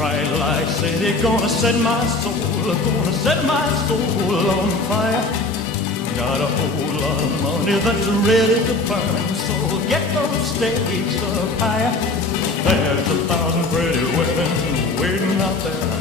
bright light city, gonna set my soul on fire. Got a whole lot of money that's ready to burn, so get those stakes up higher. There's 1,000 pretty women waiting out there.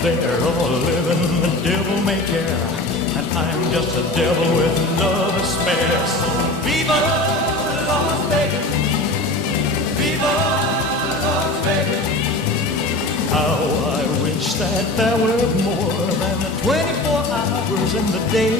They're all living the devil may care, and I'm just a devil with love to spare. So viva Las Vegas, viva Las Vegas. How I wish that there were more than 24 hours in the day.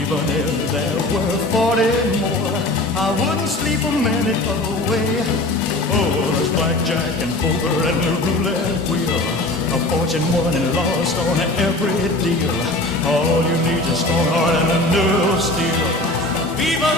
Even if there were 40 more, I wouldn't sleep a minute away. Oh, there's blackjack and poker and the roulette wheel, a fortune won and lost on every deal. All you need is a strong heart and a nerve of steel. Viva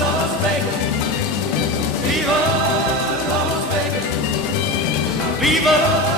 Las Vegas, viva Las Vegas, viva